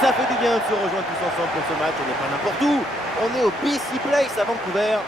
Ça fait du bien de se rejoindre tous ensemble pour ce match. On n'est pas n'importe où. On est au BC Place à Vancouver.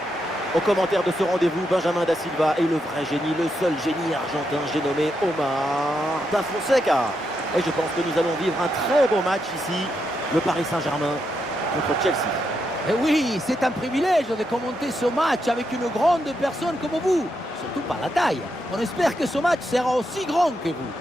Au commentaire de ce rendez-vous, Benjamin Da Silva et le vrai génie, le seul génie argentin, j'ai nommé Omar Da Fonseca. Et je pense que nous allons vivre un très beau match ici, le Paris Saint-Germain contre Chelsea. Et oui, c'est un privilège de commenter ce match avec une grande personne comme vous, surtout par la taille. On espère que ce match sera aussi grand que vous.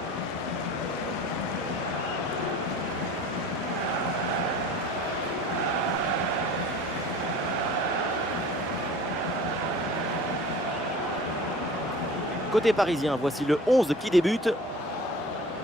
Côté parisien, voici le 11 qui débute.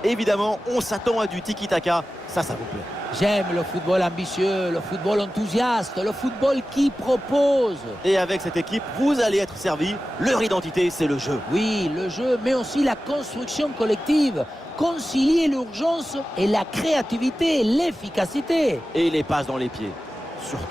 Évidemment, on s'attend à du tiki-taka. Ça vous plaît. J'aime le football ambitieux, le football enthousiaste, le football qui propose. Et avec cette équipe, vous allez être servi. Leur identité, c'est le jeu. Oui, le jeu, mais aussi la construction collective. Concilier l'urgence et la créativité, l'efficacité. Et les passes dans les pieds, surtout.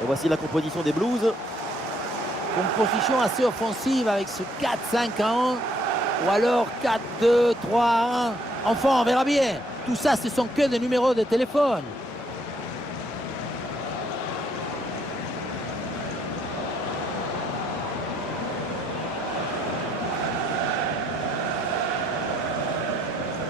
Et voici la composition des Blues. Composition assez offensive avec ce 4-5-1 ou alors 4-2-3-1. Enfin, on verra bien. Tout ça, ce sont que des numéros de téléphone.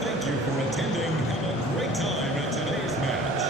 Thank you for attending. Have a great time at today's match.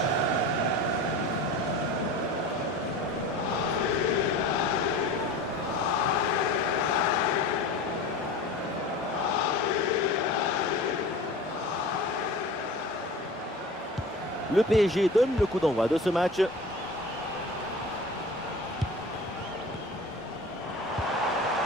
Le PSG donne le coup d'envoi de ce match.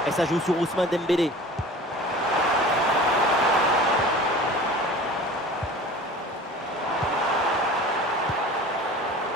Et ça joue sur Ousmane Dembélé.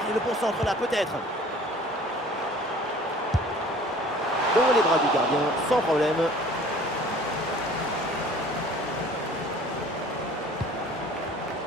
Et le bon centre là, peut-être. Dans les bras du gardien, sans problème.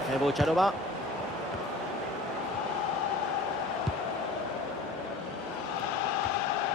Trevo Chalobah.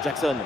Jackson.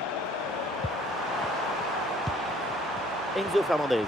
Enzo Fernandez.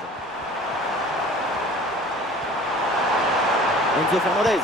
Enzo Fernandez.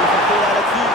Concentré là-dessus.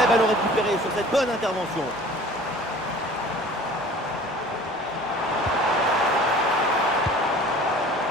Et ballon récupéré sur cette bonne intervention.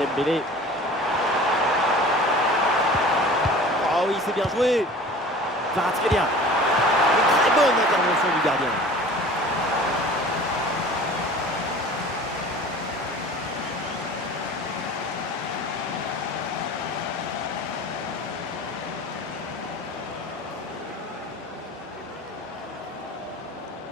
Dembélé. Oh oui, c'est bien joué. Kvaratskhelia. Une très bonne intervention du gardien.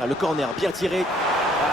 Ah, le corner bien tiré.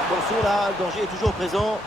Attention là, le danger est toujours présent.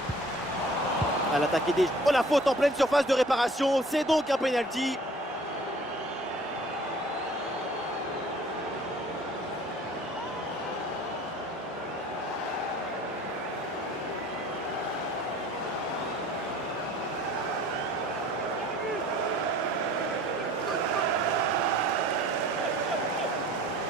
À l'attaque des... Oh, la faute en pleine surface de réparation. C'est donc un penalty.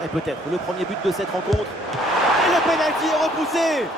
Et peut-être le premier but de cette rencontre. Et le penalty est repoussé.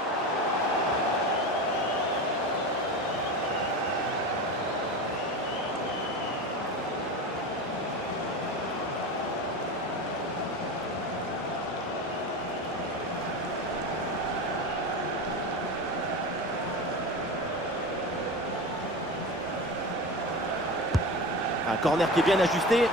Un corner qui est bien ajusté.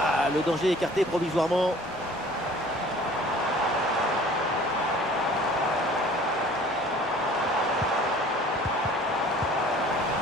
Ah, le danger écarté provisoirement.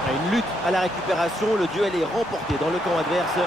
Une lutte à la récupération, le duel est remporté dans le camp adverse.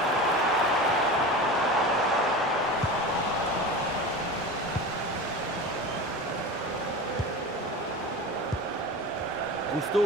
Gusto.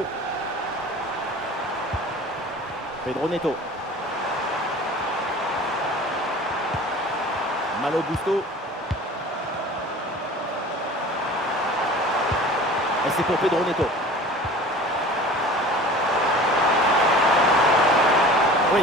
Pedro Neto. Malo Gusto. Et c'est pour Pedro Neto.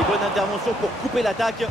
Allez, bonne intervention pour couper l'attaque.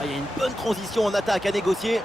Ah, il y a une bonne transition en attaque à négocier.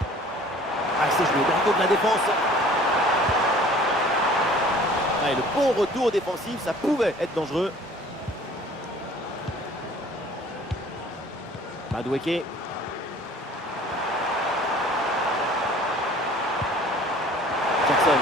Ah, c'est joué dans le dos de la défense. Ah, et le bon retour défensif, ça pouvait être dangereux. Madueke. Jackson.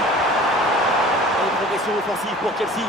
Et une progression offensive pour Chelsea.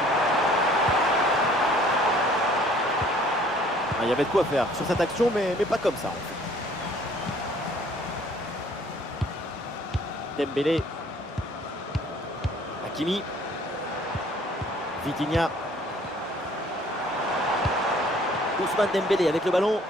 Ah, il y avait de quoi faire sur cette action, mais pas comme ça en fait. Dembélé. Hakimi. Vitinha. Ousmane Dembélé avec le ballon.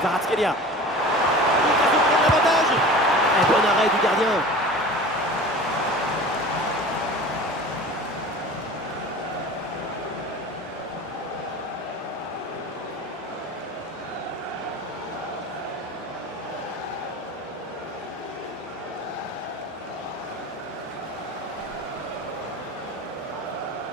Kvaratskhelia. Il va se prendre l'avantage. Un bon arrêt du gardien.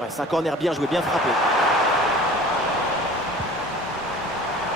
Ouais, c'est un corner bien joué, bien frappé.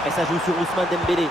Et ça joue sur Ousmane Dembélé.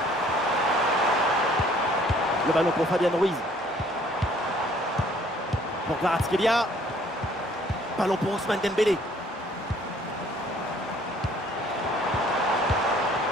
Le ballon pour Fabian Ruiz. Pour Kvaratskhelia. Ballon pour Ousmane Dembélé.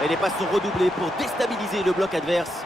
Et les passes sont redoublées pour déstabiliser le bloc adverse.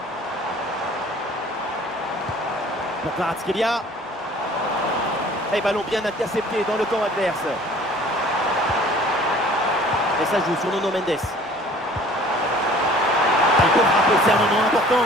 Pour Kvaratskhelia. Et ballon bien intercepté dans le camp adverse. Et ça joue sur Nuno Mendes. Il peut frapper, c'est un moment important.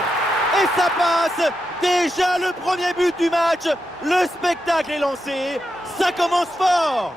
Et ça passe. Déjà le premier but du match. Le spectacle est lancé. Ça commence fort.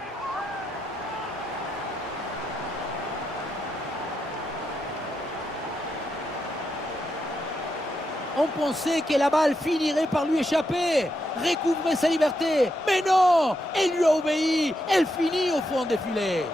On pensait que la balle finirait par lui échapper, recouvrer sa liberté. Mais non, elle lui a obéi. Elle finit au fond des filets.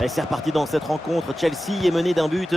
Et c'est reparti dans cette rencontre. Chelsea est mené d'un but.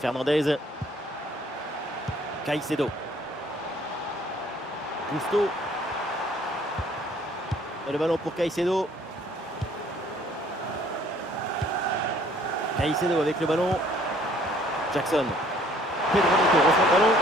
Fernandez. Caicedo. Gusto. Et le ballon pour Caicedo. Caicedo avec le ballon. Jackson. Pedro Neto reçoit le ballon.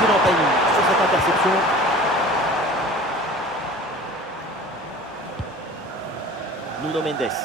Excellent timing sur cette interception. Nuno Mendes.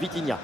Vitinha.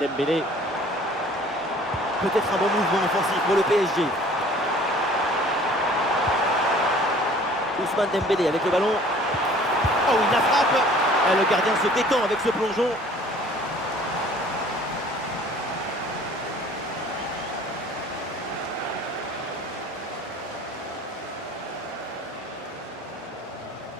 Dembélé. Peut-être un bon mouvement offensif pour le PSG. Ousmane Dembélé avec le ballon. Oh, il la frappe. Et le gardien se détend avec ce plongeon.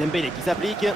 Dembélé qui s'applique.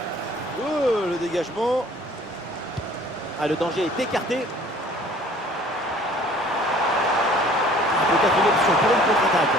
Oh, le dégagement. Ah, le danger est écarté. Peut-être une option pour une contre-attaque.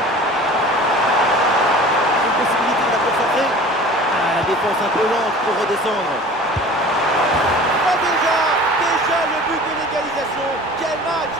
Une possibilité de la concentrer. Ah, la défense un peu lente pour redescendre. Ah, déjà le but de l'égalisation. Quel match!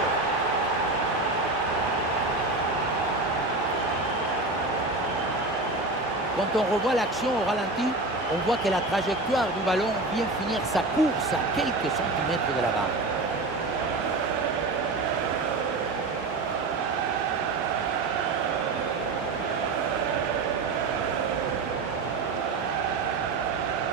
Quand on revoit l'action au ralenti, on voit que la trajectoire du ballon vient finir sa course à quelques centimètres de la barre.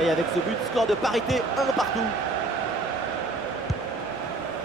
Et avec ce but, score de parité, 1 partout.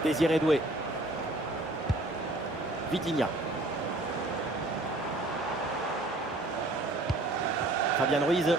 Désiré Doué. Vitinha. Fabian Ruiz.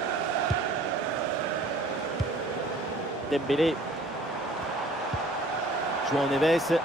Dembélé. João Neves.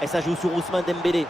Et ça joue sur Ousmane Dembélé.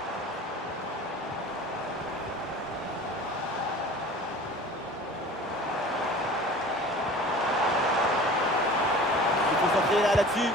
Il faut s'entraîner là-dessus.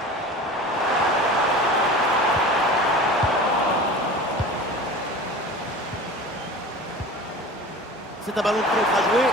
C'est un ballon de contre à jouer.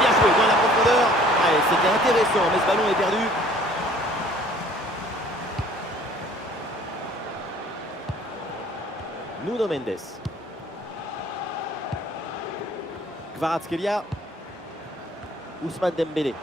Bien joué dans la profondeur. Allez, c'était intéressant, mais ce ballon est perdu. Nuno Mendes. Kvaratskhelia. Ousmane Dembélé.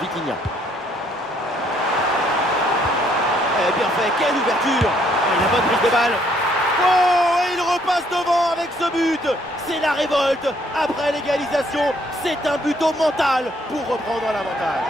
Vitinha. Bien fait, quelle ouverture! Il a bonne prise de balle. Oh, et il repasse devant avec ce but. C'est la révolte après l'égalisation. C'est un but au mental pour reprendre l'avantage.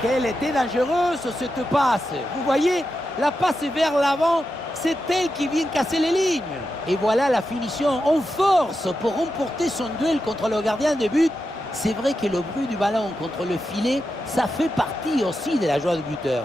Quelle était dangereuse cette passe. Vous voyez, la passe vers l'avant, c'est elle qui vient casser les lignes. Et voilà la finition en force pour remporter son duel contre le gardien de but. C'est vrai que le bruit du ballon contre le filet, ça fait partie aussi de la joie du buteur.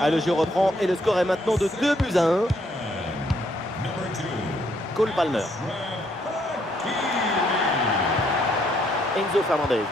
Ah, le jeu reprend et le score est maintenant de 2-1. Cole Palmer. Enzo Fernandez.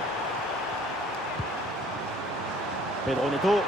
Pedro Neto.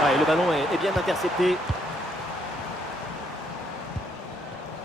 Ah, et le ballon est bien intercepté.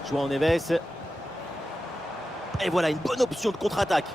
João Neves. Et voilà une bonne option de contre-attaque.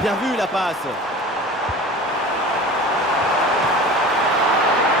Bien vu la passe.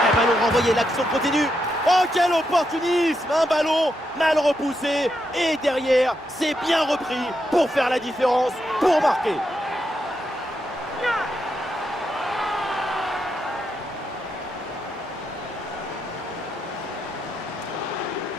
Et ballon renvoyé, l'action continue. Oh, quel opportunisme! Un ballon mal repoussé. Et derrière, c'est bien repris pour faire la différence, pour marquer.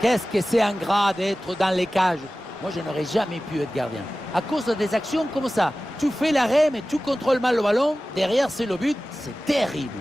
Qu'est-ce que c'est ingrat d'être dans les cages. Moi, je n'aurais jamais pu être gardien. À cause des actions comme ça, tu fais l'arrêt, mais tu contrôles mal le ballon. Derrière, c'est le but. C'est terrible.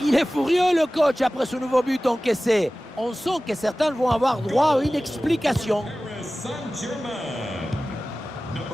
Il est furieux, le coach, après ce nouveau but encaissé. On sent que certains vont avoir droit à une explication.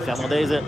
Fernandez.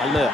Palmer.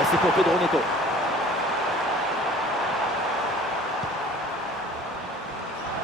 Et c'est pour Pedro Neto.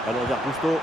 Ballon vers Gusto.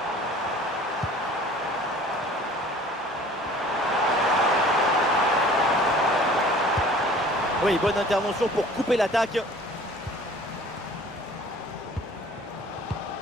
Oui, bonne intervention pour couper l'attaque.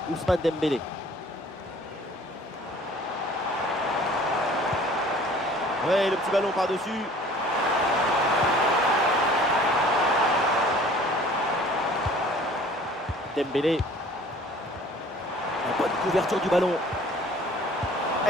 Ousmane Dembélé. Ouais, le petit ballon par-dessus. Dembélé. La bonne couverture du ballon.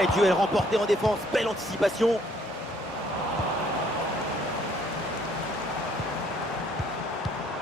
Et duel remporté en défense. Belle anticipation.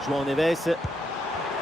João Neves.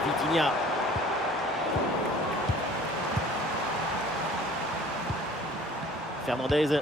Vitinha. Fernandez.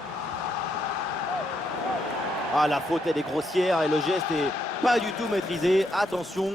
Ah, la faute elle est grossière et le geste est pas du tout maîtrisé. Attention.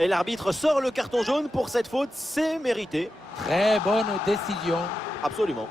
Et l'arbitre sort le carton jaune pour cette faute. C'est mérité. Très bonne décision. Absolument.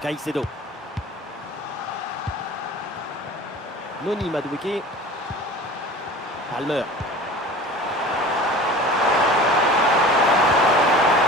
Caicedo. Noni Madueke. Palmer.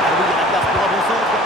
Ah oui, il y a la place pour un bon centre.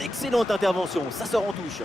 Excellente intervention, ça sort en touche.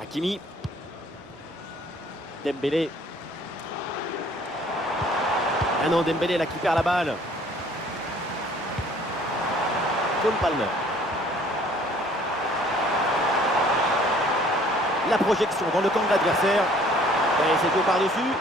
Hakimi. Dembélé. Ah non, Dembélé là qui perd la balle. Cole Palmer. La projection dans le camp de l'adversaire. Et c'est tout par-dessus.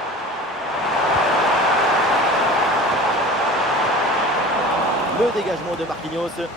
Le dégagement de Marquinhos.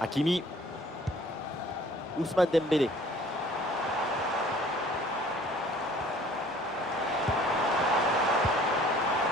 Hakimi. Ousmane Dembélé.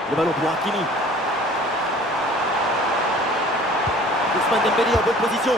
Le ballon pour Hakimi. Ousmane Dembélé en bonne position.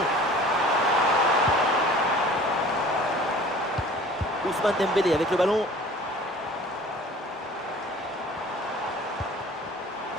Ousmane Dembélé avec le ballon.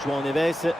João Neves.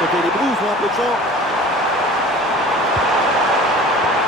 Côté les Blues ont un peu de champ.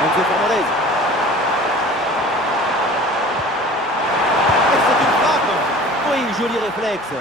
Enzo Fernandez. Et c'est une frappe. Oui, joli réflexe.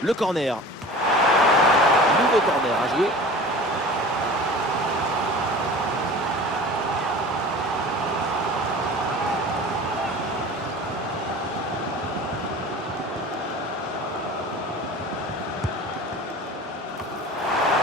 Le corner. Nouveau corner à jouer.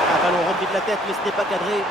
Un ballon rempli de la tête, mais ce n'est pas cadré.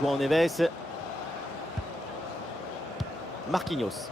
João Neves. Marquinhos.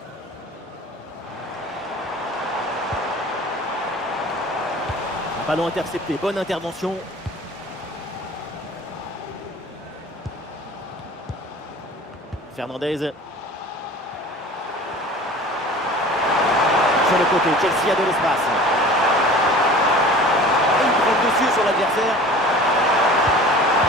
Un ballon intercepté, bonne intervention. Fernandez. Sur le côté, Chelsea a de l'espace. Et il prend le dessus sur l'adversaire.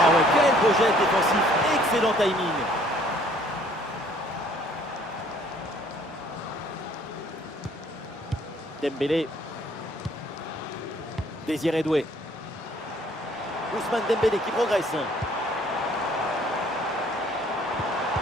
Ah ouais, quel beau geste défensif, excellent timing. Dembélé. Désiré Doué. Ousmane Dembélé qui progresse.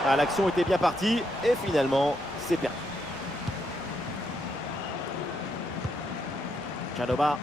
Ah, l'action était bien partie et finalement c'est perdu. Chalobah.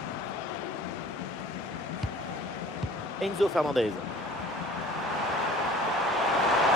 Enzo Fernandez.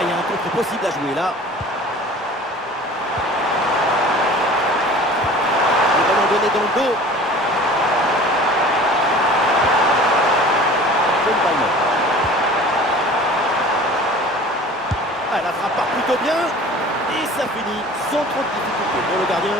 Ah, il y a un contre possible à jouer là. Le ballon donné dans le dos. Cole Palmer. Ah, la frappe part plutôt bien. Et ça finit sans trop de difficulté pour le gardien.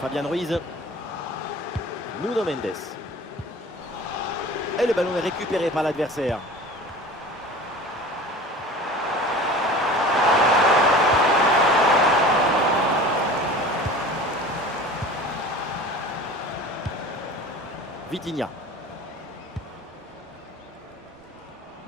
Fabian Ruiz. Nuno Mendes. Et le ballon est récupéré par l'adversaire. Vitinha.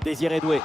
Désiré Doué.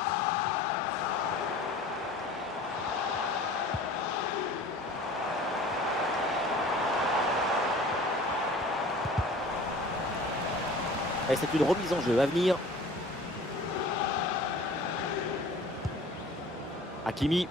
Et c'est une remise en jeu à venir. Hakimi.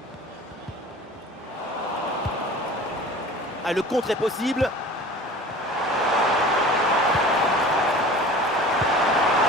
Ah, le contre est possible.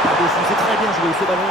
Par-dessus, c'est très bien joué ce ballon.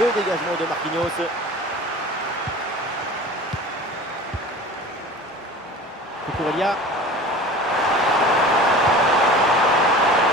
Le dégagement de Marquinhos. Cucurella.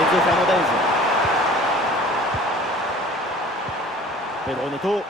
Enzo Fernandez. Pedro Neto.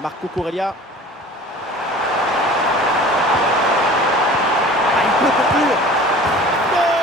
Marco Cucurella. Ah, il peut conclure. Goal!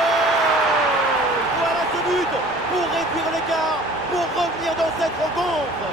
Voilà ce but pour réduire l'écart, pour revenir dans cette rencontre.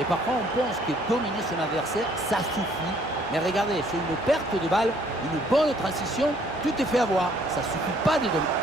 Et parfois on pense que dominer son adversaire, ça suffit. Mais regardez, c'est une perte de balle, une bonne transition, tout est fait avoir. Ça suffit pas de dominer.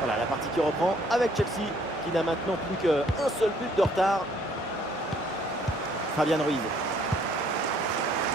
Voilà la partie qui reprend avec Chelsea qui n'a maintenant plus qu'un seul but de retard. Fabian Ruiz.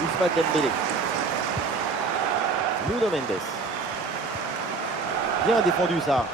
Ousmane Dembélé. Nuno Mendes. Bien défendu ça.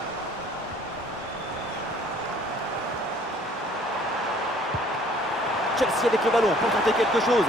Chelsea avec le ballon pour tenter quelque chose.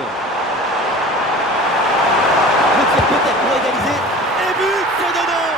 Le tir peut-être pour égaliser. Et but, c'est dedans.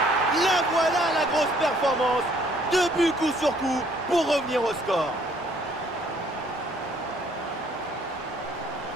Là voilà la grosse performance. 2 buts coup sur coup pour revenir au score.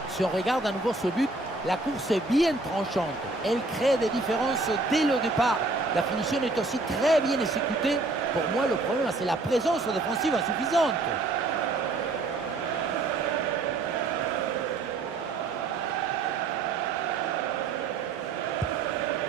Si on regarde à nouveau ce but, la course est bien tranchante. Elle crée des différences dès le départ. La finition est aussi très bien exécutée. Pour moi, le problème, c'est la présence défensive insuffisante.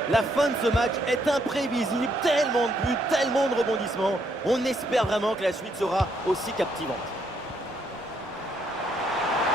La fin de ce match est imprévisible, tellement de buts, tellement de rebondissements. On espère vraiment que la suite sera aussi captivante.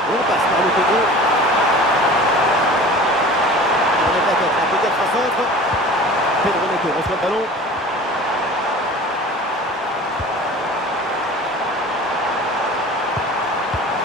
Et on passe par le côté. On est peut-être un centre. Pedro Neto reçoit le ballon.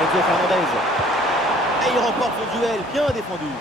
Enzo Fernandez. Et il remporte le duel, bien défendu.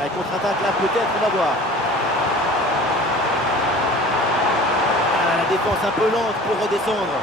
Allez, contre-attaque là, peut-être, on va voir. Ah, la défense un peu lente pour redescendre.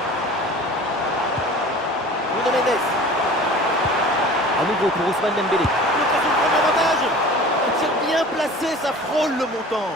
Nuno Mendes. À nouveau pour Ousmane Dembélé. L'occasion de prendre l'avantage. Un tir bien placé, ça frôle le montant.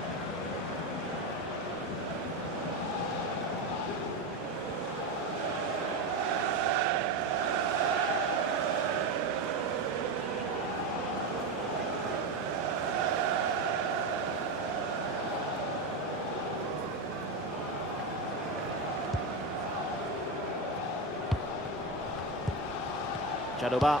Chalobah.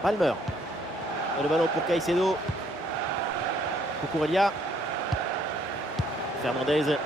Palmer. Et le ballon pour Caicedo. Cucurella. Fernandez.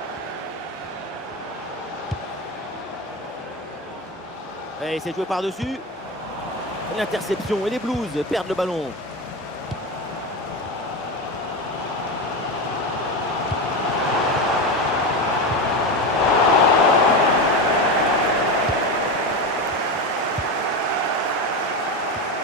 Et c'est joué par-dessus. L'interception et les Blues perdent le ballon.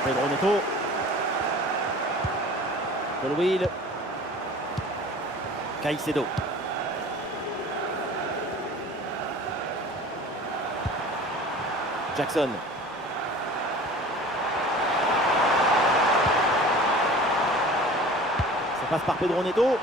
Pedro Neto. Colwill. Caicedo. Jackson. Ça passe par Pedro Neto.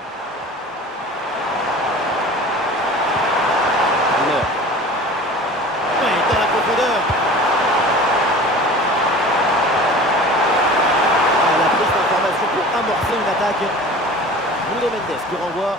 Miller. Ouais, dans la profondeur. La prise d'information pour amorcer une attaque. Nuno Mendes qui renvoie.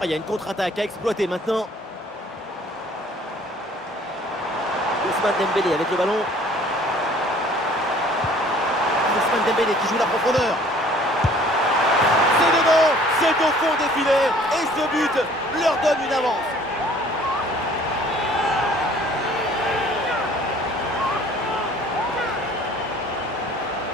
Ah, il y a une contre-attaque à exploiter maintenant. Ousmane Dembélé avec le ballon. Ousmane Dembélé qui joue la profondeur. C'est dedans, c'est au fond des filets. Et ce but leur donne une avance.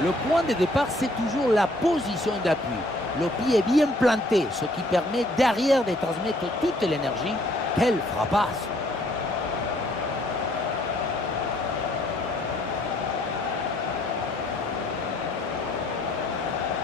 Le point de départ, c'est toujours la position d'appui. Le pied est bien planté, ce qui permet derrière de transmettre toute l'énergie. Quelle frappasse!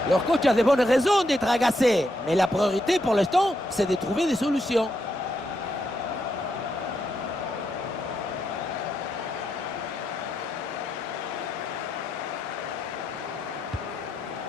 Leur coach a de bonnes raisons d'être agacé, mais la priorité pour l'instant, c'est de trouver des solutions.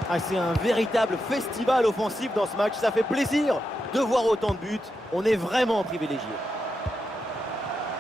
Ah, c'est un véritable festival offensif dans ce match. Ça fait plaisir de voir autant de buts. On est vraiment privilégié.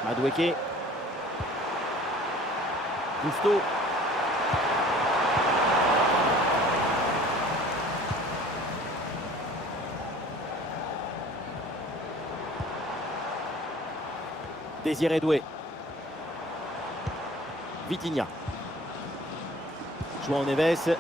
Madueke. Gusto. Désiré Doué. Vitinha. João Neves.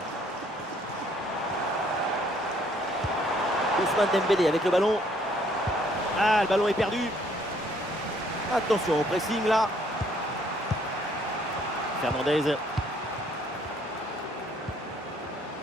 Ousmane Dembélé avec le ballon. Ah, le ballon est perdu. Attention au pressing là. Fernandez.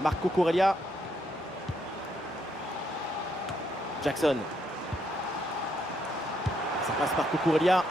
Marco Corellia. Jackson. Ça passe par Cucurella.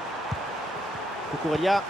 Cucurella.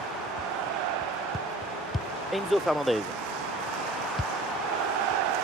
Enzo Fernandez.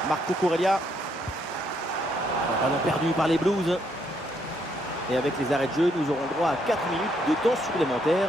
Marco Corellia. Un ballon perdu par les Blues. Et avec les arrêts de jeu, nous aurons droit à 4 minutes de temps supplémentaire.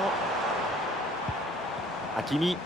Hakimi.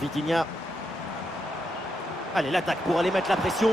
Vitinha. Allez, l'attaque pour aller mettre la pression.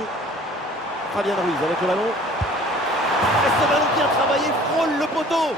Fabian Ruiz avec le ballon. Et ce ballon bien travaillé frôle le poteau.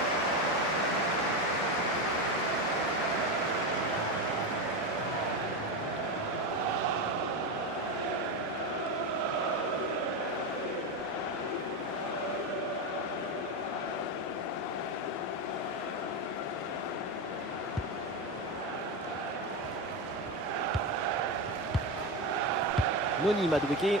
Noni Madueke.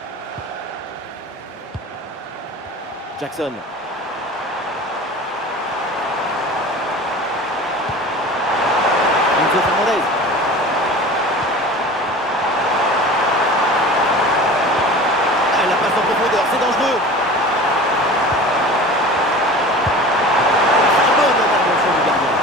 Jackson. Enzo Fernandez. Ah, la passe en profondeur, c'est dangereux. Très bonne intervention du gardien.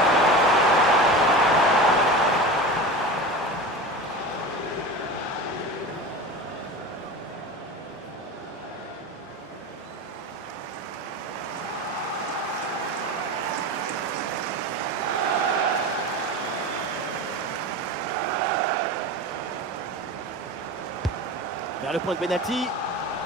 Vers le point de pénalty.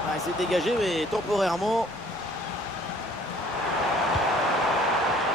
Ah, c'est dégagé, mais temporairement.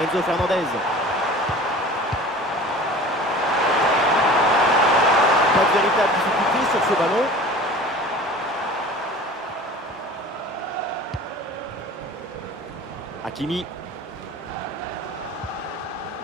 Enzo Fernandez. Pas de véritable difficulté sur ce ballon. Hakimi.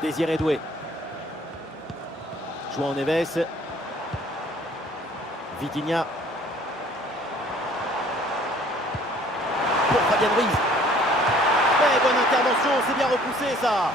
Désiré Doué. João Neves. Vitinha. Pour Fabian Ruiz. Mais bonne intervention, c'est bien repoussé ça.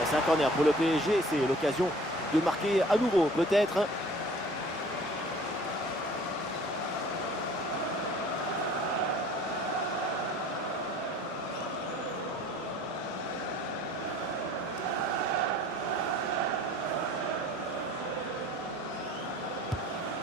Et c'est un corner pour le PSG, c'est l'occasion de marquer à nouveau peut-être.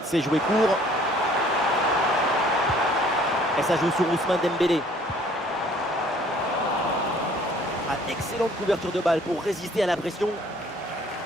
C'est joué court. Et ça joue sur Ousmane Dembélé. Excellente couverture de balle pour résister à la pression.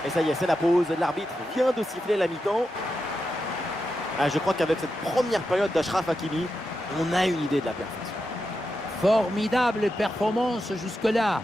Et ça y est, c'est la pause. L'arbitre vient de siffler la mi-temps. Ah, je crois qu'avec cette première période d'Achraf Hakimi, on a une idée de la perfection. Formidable performance jusque-là.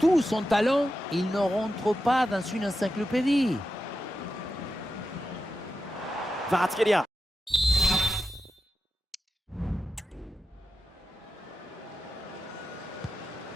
Tout son talent, il ne rentre pas dans une encyclopédie. Kvaratskhelia.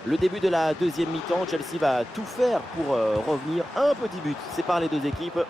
Le début de la deuxième mi-temps, Chelsea va tout faire pour revenir. Un petit but sépare les deux équipes.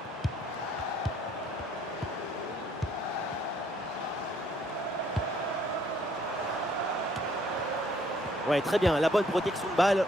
Ouais, très bien, la bonne protection de balle.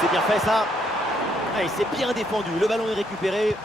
C'est bien fait ça. Allez, c'est bien défendu, le ballon est récupéré.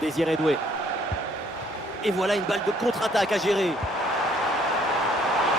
Désiré Doué. Et voilà une balle de contre-attaque à gérer.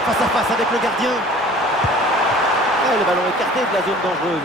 Face à face avec le gardien. Et le ballon écarté de la zone dangereuse.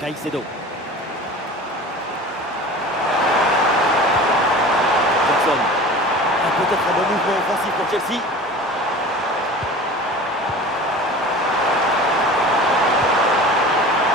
Caicedo. offensif pour Chelsea.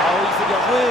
Ah oui, c'est bien joué.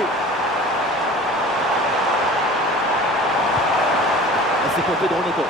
Et c'est pour Pedro Neto.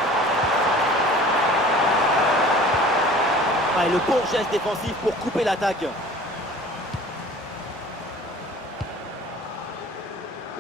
Ah, et le bon geste défensif pour couper l'attaque.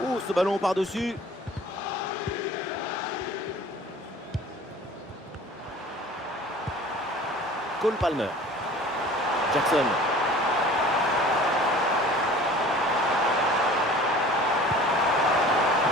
Ouh, ce ballon par-dessus. Cole Palmer. Jackson.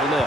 Palmer.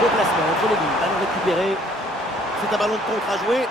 Beau placement entre les lignes. Ballon récupéré. C'est un ballon de contre à jouer.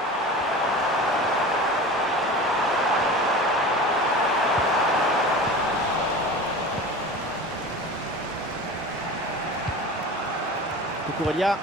Cucurella.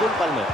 Cole Palmer.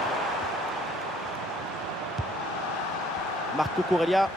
Marc Cucurella.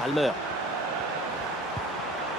Palmer.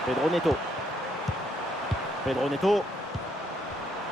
Pedro Neto. Pedro Neto.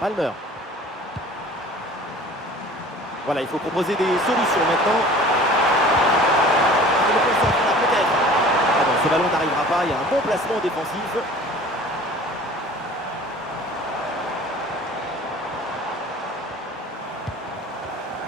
Palmer. Voilà, il faut proposer des solutions maintenant. Et le concentre là, peut-être. Ah bon, ce ballon n'arrivera pas, il y a un bon placement défensif.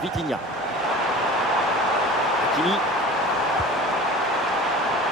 Vitinha. Hakimi.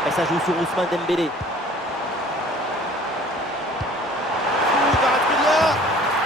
Et ça joue sur Ousmane Dembélé.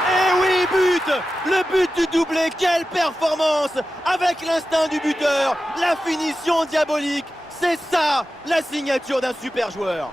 Et oui, but! Le but du doublé, quelle performance! Avec l'instinct du buteur, la finition diabolique, c'est ça la signature d'un super joueur.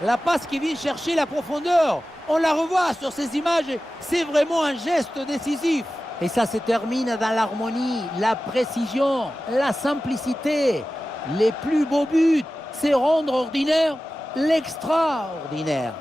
La passe qui vient chercher la profondeur. On la revoit sur ces images. C'est vraiment un geste décisif. Et ça se termine dans l'harmonie, la précision, la simplicité. Les plus beaux buts, c'est rendre ordinaire l'extraordinaire.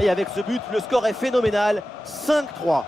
Et avec ce but, le score est phénoménal, 5-3.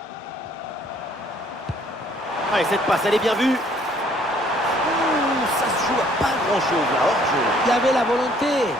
Allez, cette passe, elle est bien vue. Ouh, ça se joue à pas grand-chose là, hors-jeu. Il y avait la volonté,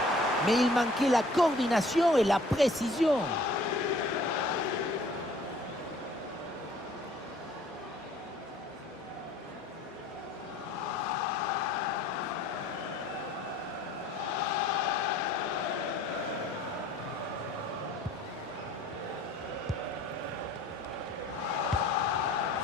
mais il manquait la coordination et la précision.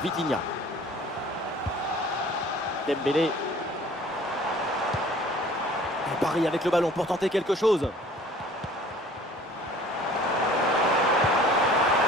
Vitinha. Dembélé. Et Paris avec le ballon pour tenter quelque chose.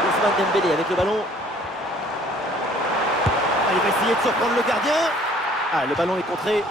Ousmane Dembélé avec le ballon. Ah, il va essayer de surprendre le gardien. Ah, le ballon est contré.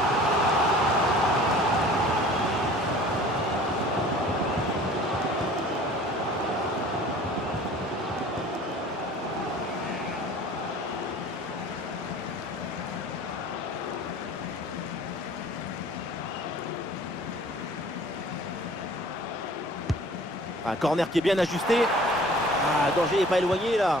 Un corner qui est bien ajusté. Ah, danger n'est pas éloigné là.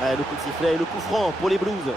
Ah, le coup de sifflet et le coup franc pour les Blues.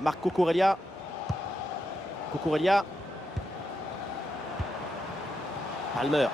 Marc Cucurella. Cucurella. Palmer.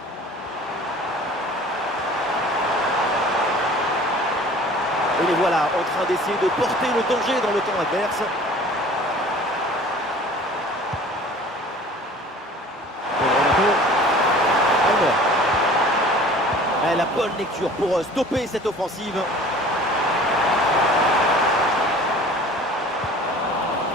Et les voilà en train d'essayer de porter le danger dans le camp adverse. Palmer. La bonne lecture pour stopper cette offensive.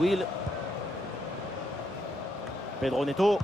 Will. Pedro Neto.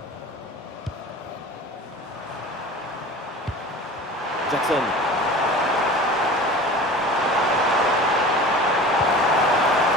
Jackson.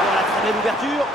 Voilà, très belle ouverture.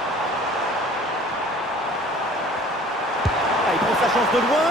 chance de loin.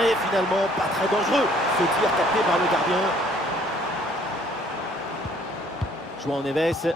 Et finalement, pas très dangereux. Ce tir capté par le gardien. João Neves.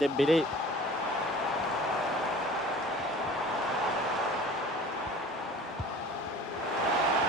Dembélé.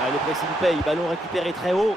Ah, le pressing paye, ballon récupéré très haut.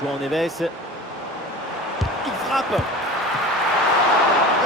João Neves. Il frappe.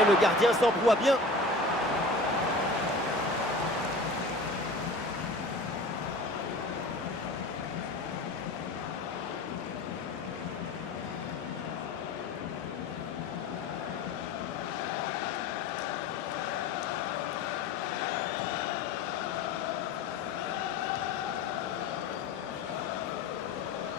Et le gardien s'embrouille bien.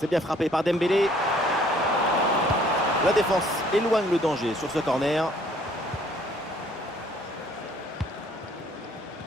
C'est bien frappé par Dembélé. La défense éloigne le danger sur ce corner.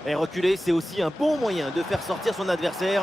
Et reculer, c'est aussi un bon moyen de faire sortir son adversaire.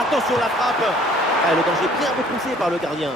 Attention la frappe. Ah, le danger bien repoussé par le gardien.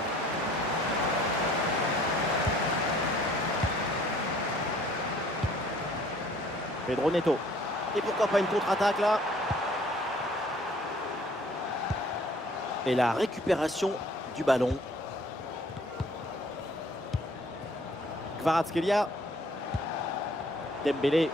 Pedro Neto. Et pourquoi pas une contre-attaque là? Et la récupération du ballon. Kvaratskhelia. Dembélé.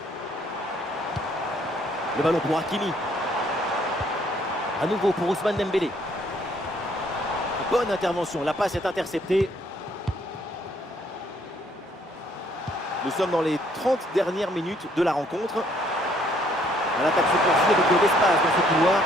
Le ballon pour Hakimi. À nouveau pour Ousmane Dembélé. Bonne intervention, la passe est interceptée. Nous sommes dans les 30 dernières minutes de la rencontre. L'attaque se poursuit avec de l'espace dans ce couloir.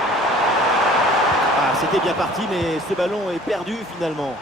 Ah, c'était bien parti, mais ce ballon est perdu finalement.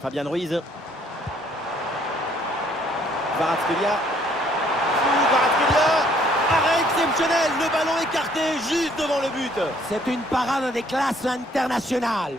Fabian Ruiz. Kvaratskhelia. Kvaratskhelia. Arrêt exceptionnel, le ballon écarté juste devant le but. C'est une parade de classe internationale.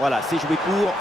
Voilà, c'est joué court.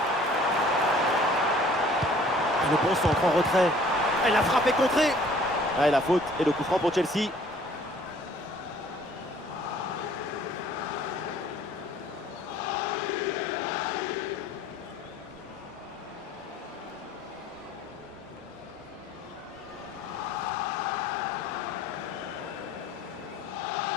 Le bon centre en retrait. Elle a frappé contrée. Ah, la faute et le coup franc pour Chelsea.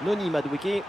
Noni Madueke.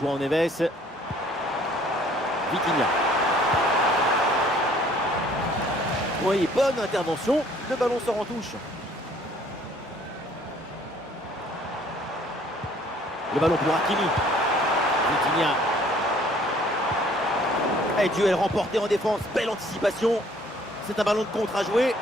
João Neves. Vitinha. Oui, bonne intervention. Le ballon sort en touche. Le ballon pour Hakimi. Vitinha. Et duel remporté en défense. Belle anticipation. C'est un ballon de contre à jouer.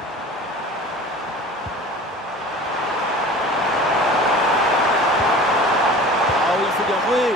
Ah oui, c'est bien joué.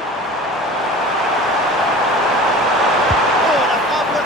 Oh, la frappe.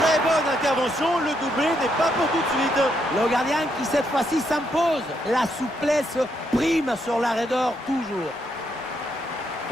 Très bonne intervention. Le doublé n'est pas pour tout de suite. Le gardien qui cette fois-ci s'impose. La souplesse prime sur l'arrêt d'or toujours.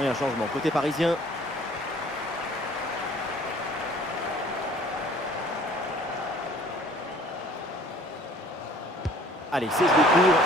Et un changement côté parisien. Allez, c'est joué court.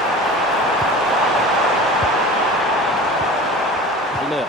Palmer.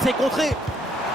C'est contré.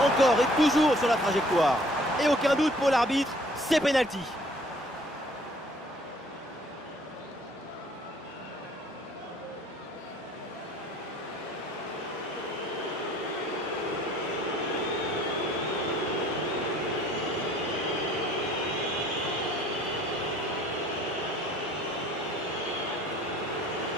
Encore et toujours sur la trajectoire. Et aucun doute pour l'arbitre, c'est pénalty.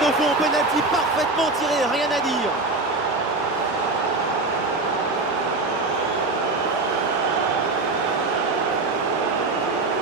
tête au fond, penalty parfaitement tiré, rien à dire.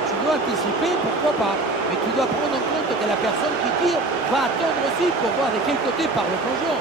Tu dois anticiper, pourquoi pas. Mais tu dois prendre en compte que la personne qui tire va attendre aussi pour voir de quel côté part le plongeon.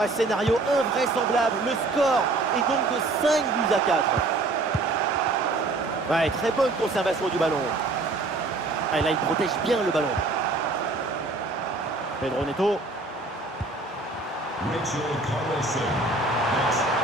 Un scénario invraisemblable, le score est donc de 5 buts à 4. Ouais, très bonne conservation du ballon. Ah, là, il protège bien le ballon. Pedro Neto. Rachel Carlson.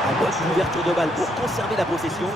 Ah, bonne couverture de balle pour conserver la possession.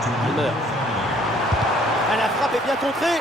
Palmer. Ah, la frappe est bien contrée.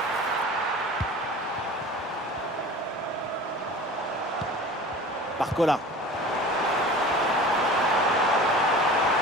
Barcola.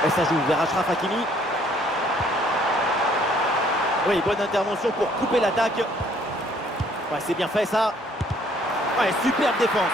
Et ça joue vers Achraf Hakimi. Oui, bonne intervention pour couper l'attaque. Ouais, c'est bien fait ça. Ouais, superbe défense.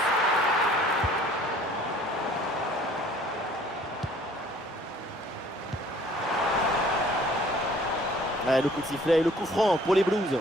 Ouais, le coup de sifflet et le coup franc pour les Blues.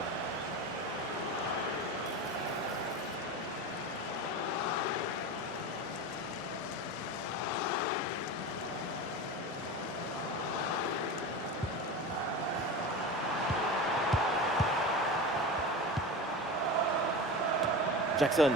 Jackson. Le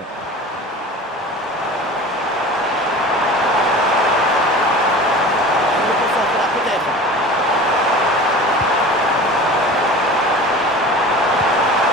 concentre là, peut-être.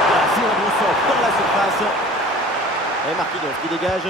Voilà, c'est un bon centre dans la surface. Et Marquinhos qui dégage.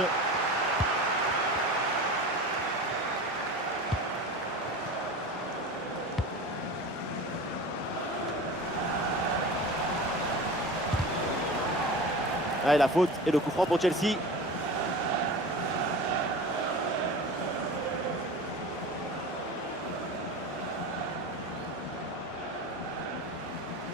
Ah, et la faute et le coup franc pour Chelsea. Il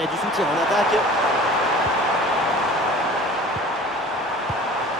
y a du soutien en attaque.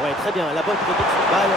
Ouais, très bien, la bonne protection de balle.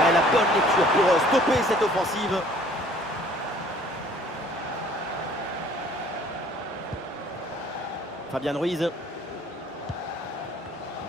Ouais, la bonne lecture pour stopper cette offensive. Fabian Ruiz.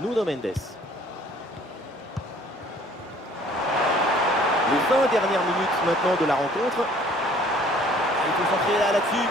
Nuno Mendes. Les 20 dernières minutes maintenant de la rencontre. Il faut s'entraîner là-dessus.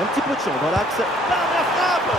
Un petit peu de champ dans l'axe. Bam, la frappe.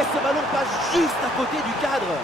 Et ce ballon passe juste à côté du cadre.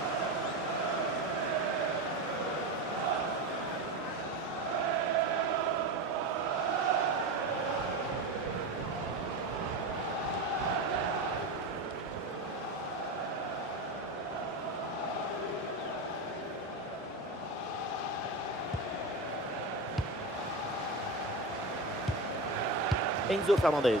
Enzo Fernandez.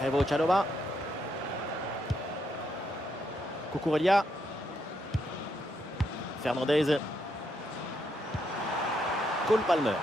Trevo Chalobah. Cucurella. Fernandez. Cole Palmer.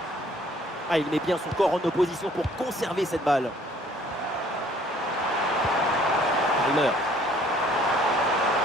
Ah, il met bien son corps en opposition pour conserver cette balle. Palmer.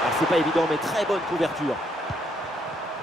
Ah, c'est pas évident, mais très bonne couverture.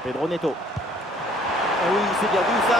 Pedro Neto. Ah oui, c'est bien vu ça.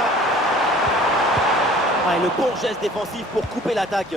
Ah, et le bon geste défensif pour couper l'attaque.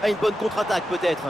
Ah, une bonne contre-attaque peut-être.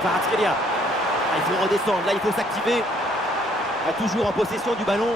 Kvaratskhelia. Ah, il faut redescendre, là il faut s'activer. Ah, toujours en possession du ballon.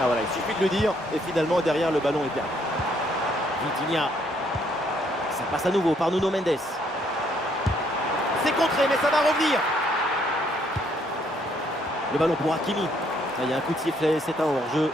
Ah voilà, il suffit de le dire. Et finalement derrière le ballon est perdu. Vitinha. Ça passe à nouveau par Nuno Mendes. C'est contré mais ça va revenir. Le ballon pour Hakimi. Ah, il y a un coup de sifflet, c'est un hors-jeu.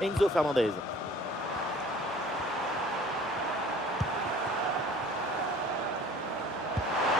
Enzo Fernandez.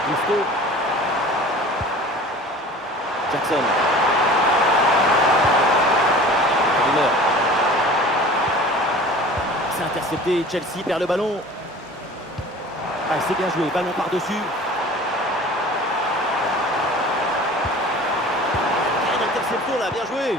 Gusto. Jackson. Bremer. C'est intercepté, Chelsea perd le ballon. Ah, c'est bien joué, ballon par-dessus. Quelle interception là, bien joué.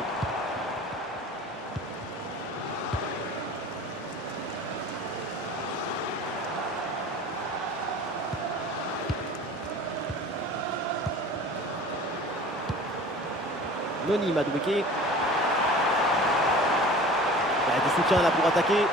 Noni Madueke. Il y a du soutien là pour attaquer.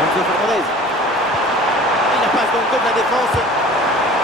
Enzo Fernandez. Et la passe dans le dos de la défense.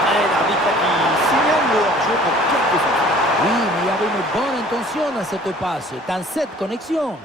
Et l'arbitre qui signale le hors-jeu pour quelques centimètres. Oui, mais il y avait une bonne intention dans cette passe, dans cette connexion.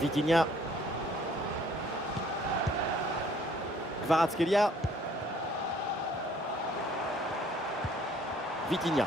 Vitinha. Kvaratskhelia. Vitinha.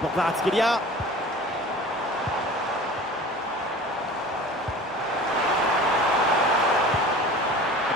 Pour Kvaratskhelia.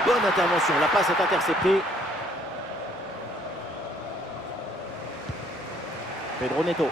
Bonne intervention, la passe est interceptée. Pedro Neto.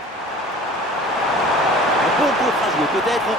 Un bon contre à jouer peut-être.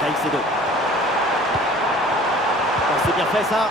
Caicedo. Oh, c'est bien fait ça.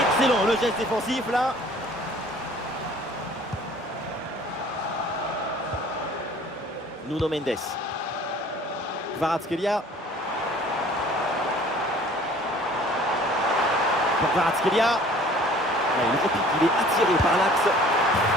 Excellent le geste défensif là. Nuno Mendes. Kvaratskhelia. Pour Kvaratskhelia. Il repique, il est attiré par l'axe.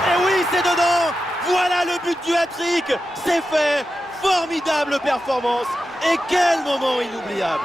Et oui, c'est dedans. Voilà le but du hat-trick. C'est fait. Formidable performance. Et quel moment inoubliable.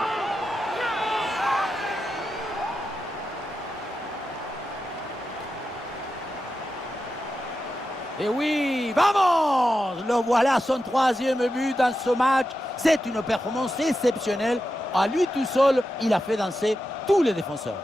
Et oui, vamos! Le voilà, son troisième but dans ce match. C'est une performance exceptionnelle. À lui tout seul, il a fait danser tous les défenseurs.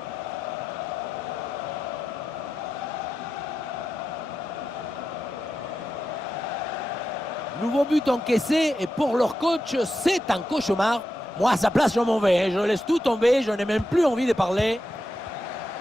Nouveau but encaissé et pour leur coach, c'est un cauchemar. Moi, à sa place, je m'en vais. Je laisse tout tomber. Je n'ai même plus envie de parler.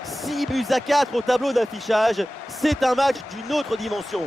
6 buts à 4 au tableau d'affichage. C'est un match d'une autre dimension.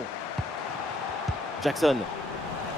Jackson.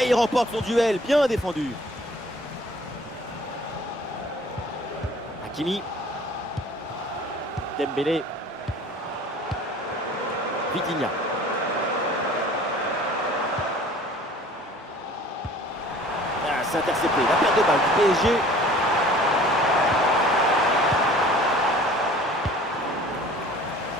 Et il remporte son duel, bien défendu. Hakimi. Dembélé. Vitinha. Ah, c'est intercepté. La perte de balle du PSG.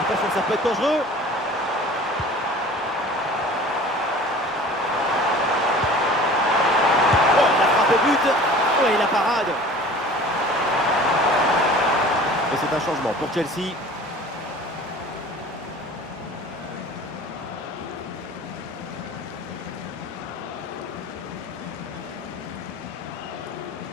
Attention, ça peut être dangereux. Oh, la frappe au but. Oh, et la parade. Et c'est un changement pour Chelsea.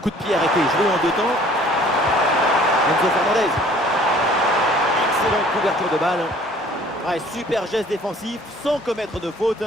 Coup de pied arrêté, joué en deux temps. Enzo Fernandez. Excellente couverture de balle. Ouais, super geste défensif sans commettre de faute.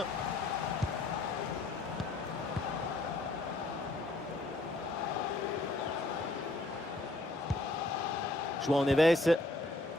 João Neves.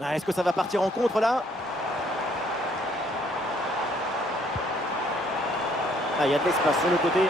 Ah, est-ce que ça va partir en contre là? Ah, il y a de l'espace sur le côté.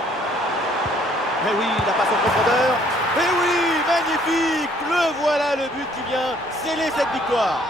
Mais oui, la passe en profondeur. Et oui, magnifique. Le voilà, le but qui vient sceller cette victoire.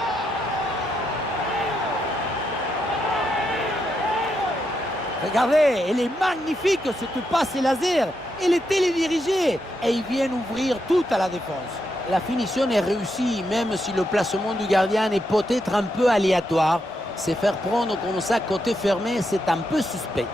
Regardez, elle est magnifique cette passe laser. Elle est télédirigée et ils viennent ouvrir toute à la défense. La finition est réussie, même si le placement du gardien est peut-être un peu aléatoire. Se faire prendre comme ça côté fermé, c'est un peu suspect.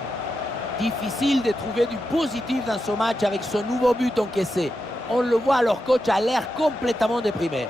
Difficile de trouver du positif dans ce match avec ce nouveau but encaissé. On le voit, leur coach a l'air complètement déprimé.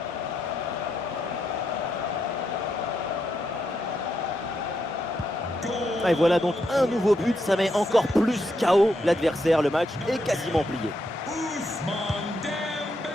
Et voilà donc un nouveau but, ça met encore plus KO l'adversaire. Le match est quasiment plié. Ousmane Dembélé.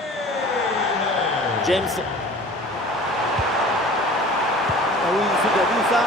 James. Ah oui, c'est bien vu ça.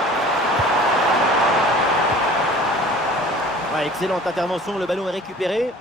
Ouais, excellente intervention, le ballon est récupéré.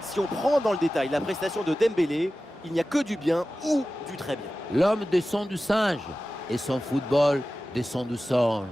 Si on prend dans le détail la prestation de Dembélé, il n'y a que du bien ou du très bien. L'homme descend du singe et son football descend du singe.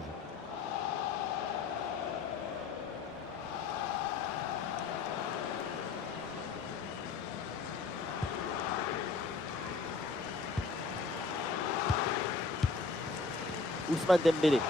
Ousmane Dembélé.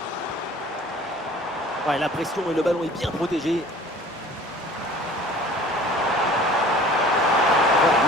Ouais, la pression et le ballon est bien protégé. Ouais,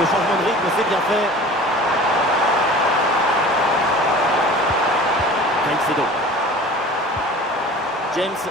le changement de rythme, c'est bien fait. Caicedo. James.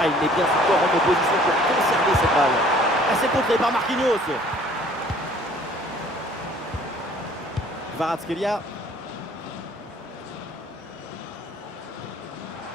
Ah, il met bien son corps en opposition pour conserver cette balle. Ah, c'est contré par Marquinhos. Kvaratskhelia.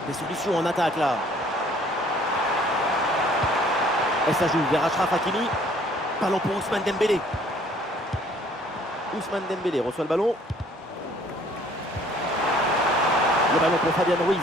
Des solutions en attaque là. Et ça joue vers Achraf Hakimi. Ballon pour Ousmane Dembélé. Ousmane Dembélé reçoit le ballon. Le ballon pour Fabian Ruiz.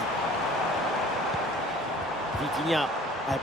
Vitinha.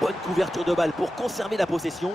Bonne couverture de balle pour conserver la possession.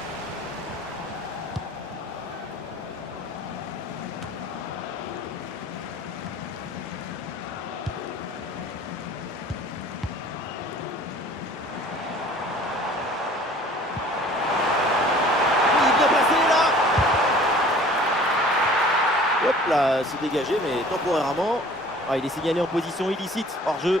Hop là, c'est dégagé, mais temporairement. Ah, il est signalé en position illicite, hors jeu.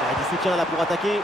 Il y a du soutien là pour attaquer.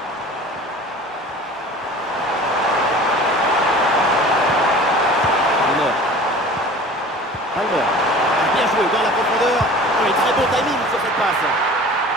Palmer, bien joué dans la profondeur. Oui, très bon timing sur cette passe.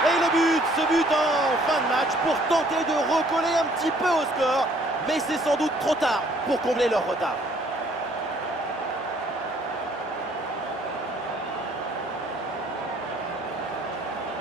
Et le but, ce but en fin de match pour tenter de recoller un petit peu au score. Mais c'est sans doute trop tard pour combler leur retard.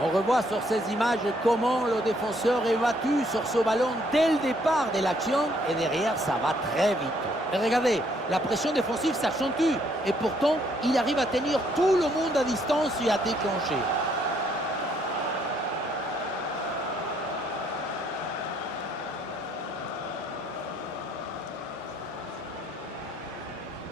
On revoit sur ces images comment le défenseur est battu sur ce ballon dès le départ de l'action et derrière ça va très vite. Et regardez, la pression défensive s'accentue et pourtant il arrive à tenir tout le monde à distance et à déclencher.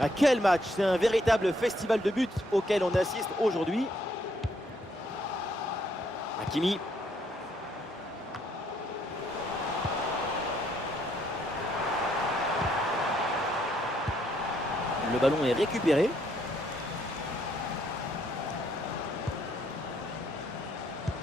À quel match! C'est un véritable festival de buts auquel on assiste aujourd'hui. Hakimi. Le ballon est récupéré.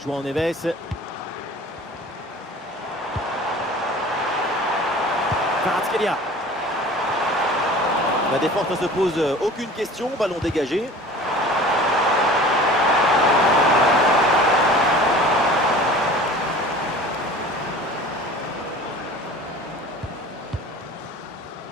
João Neves. Kvaratskhelia. La défense ne se pose aucune question, ballon dégagé.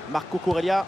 Marco Corellia.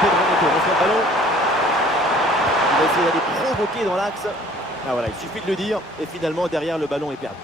Pedro Neto reçoit le ballon. Il va essayer d'aller provoquer dans l'axe. Ah voilà, il suffit de le dire. Et finalement, derrière, le ballon est perdu.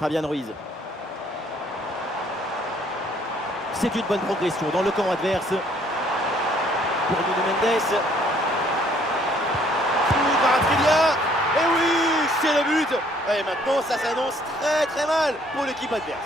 Fabian Ruiz. C'est une bonne progression dans le camp adverse. pour Nuno Mendes. Kvaratskhelia. Et oui, c'est le but. Et maintenant, ça s'annonce très très mal pour l'équipe adverse.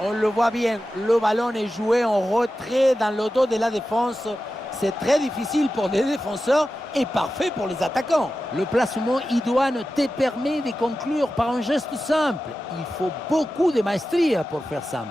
On le voit bien, le ballon est joué en retrait dans le dos de la défense. C'est très difficile pour les défenseurs et parfait pour les attaquants. Le placement idoine te permet de conclure par un geste simple. Il faut beaucoup de maestria pour faire simple.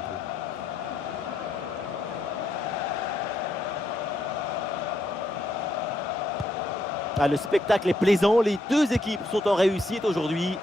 Ah, le spectacle est plaisant, les deux équipes sont en réussite aujourd'hui.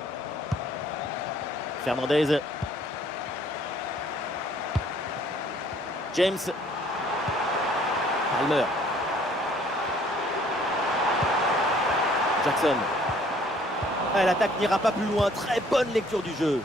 Fernandez. James. Palmer. Jackson. Ah, l'attaque n'ira pas plus loin, très bonne lecture du jeu.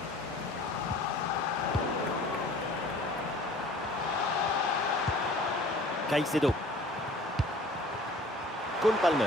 Caicedo. Cole Palmer.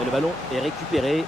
Et le ballon est récupéré.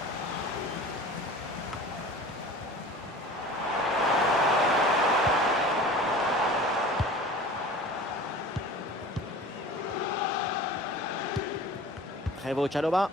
Trevoh Chalobah.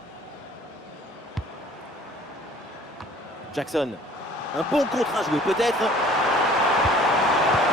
Jackson. Un bon contre à jouer peut-être.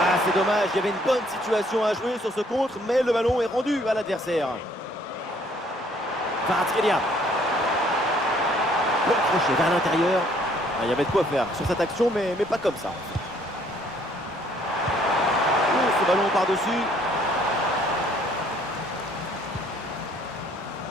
Ah, c'est dommage, il y avait une bonne situation à jouer sur ce contre, mais le ballon est rendu à l'adversaire. Kvaratskhelia. Bon crochet vers l'intérieur. Ah, il y avait de quoi faire sur cette action, mais pas comme ça. Oh, ce ballon par-dessus.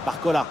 Barcola.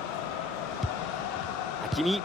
Hakimi.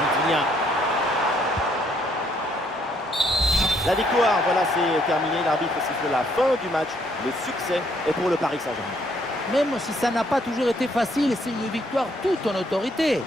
Vitinha. La victoire, voilà, c'est terminé. L'arbitre siffle la fin du match. Le succès est pour le Paris Saint-Germain. Même si ça n'a pas toujours été facile, c'est une victoire toute en autorité.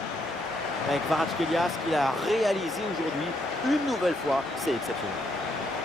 Avec Kvaratskhelia, ce qu'il a réalisé aujourd'hui, une nouvelle fois, c'est exceptionnel.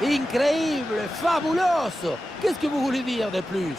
Incroyable, fabuloso. Qu'est-ce que vous voulez dire de plus?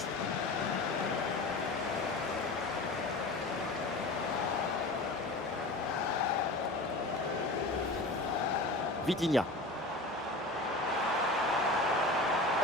Vitinha.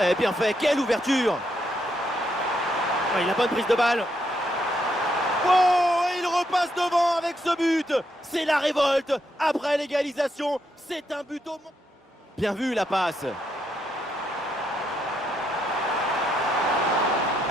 Eh bien fait, quelle ouverture! Il a bonne prise de balle. Oh, et il repasse devant avec ce but. C'est la révolte. Après l'égalisation, c'est un but au... Bien vu la passe.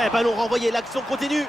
Eh, ballon renvoyé, l'action continue.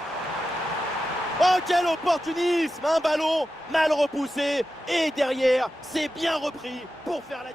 Oh, quel opportunisme! Un ballon mal repoussé. Et derrière, c'est bien repris pour faire la...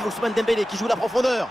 Ah, Ousmane Dembélé qui joue la profondeur.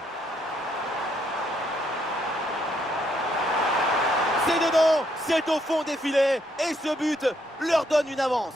C'est dedans, c'est au fond des filets. Et ce but leur donne une avance.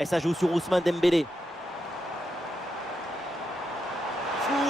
Et ça joue sur Ousmane Dembélé.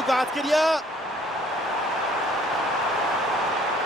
Kvaratskhelia.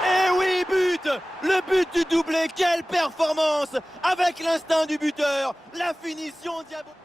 Et oui, but! Le but du doublé, quelle performance! Avec l'instinct du buteur, la finition diabolique.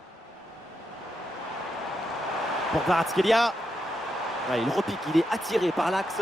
Pour Kvaratskhelia. Ouais, il repique, il est attiré par l'axe.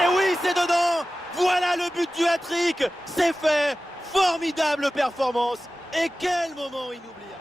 Et oui, c'est dedans! Voilà le but du hat-trick! C'est fait! Formidable performance! Et quel moment inoubliable!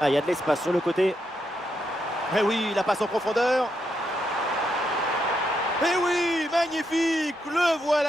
Ah, il y a de l'espace sur le côté. Et oui, la passe en profondeur. Et oui, magnifique! Le voilà!